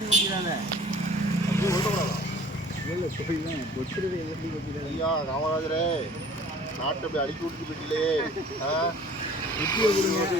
ஐயா காமராஜரே நாட்டை அப்படி அடிக்கி விட்டுட்டு போயிட்டீங்களே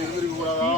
இருந்திருக்க கூடாதா?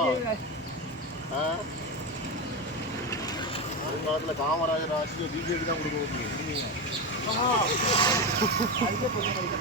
வருங்காலத்தில் காமராஜர் ஆட்சியை பிஜேபி தான் கொடுக்க முடியும்.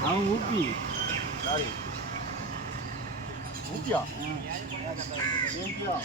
அவன் ஊப்பி யாரு ஊப்பியா ஏம்பியா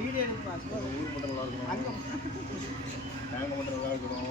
வீடியோ எடுப்பான். ஊர் மட்டும் நல்லா இருக்கணும், நாங்கள் மட்டும் நல்லா இருக்கணும்.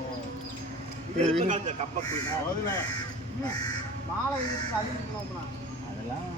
மாலை அதெல்லாம்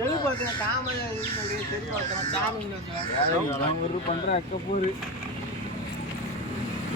தெளிவுபடுத்தின காமராஜர் தெளிவுபடுத்தின சாமி பண்ற அக்க போரு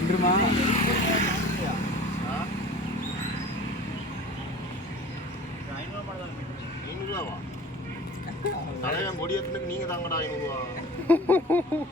இன்றுமா $500 தலைவன் கொடியேற்றுக்கு நீங்க தாங்கடா $500.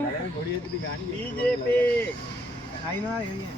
தலைவன் கொடியேற்றிட்டு பிஜேபி $500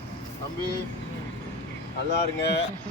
தம்பி நல்லா இருங்க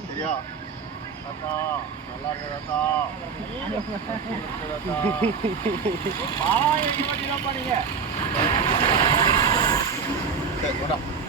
சரியா? தாத்தா நல்லா இருங்க தாத்தா.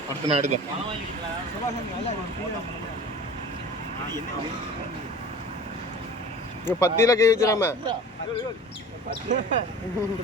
அடுத்த நான் எடுக்க பத்தியில கை வச்சிடாம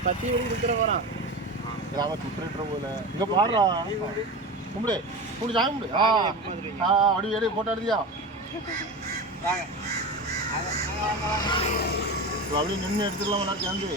பத்தி கொடுத்துட போறான். சுற்றுற போல இங்க பாடுறா கும்பிடு கும்பிடு சாமி கும்பிடு. அப்படி ஏறி போட்டோ எடுத்தியா? அப்படி நின்று எடுத்துக்கலாம் எல்லாரும் சேர்ந்து.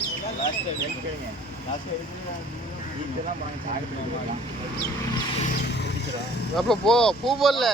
அப்ப போ பூ போடல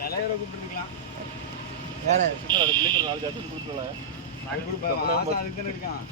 தலைவரை கூப்பிட்டுருக்கலாம். பிள்ளைங்க 4 ஜாஸ்தி கொடுத்துருல அதுக்குன்னு இருக்கான்.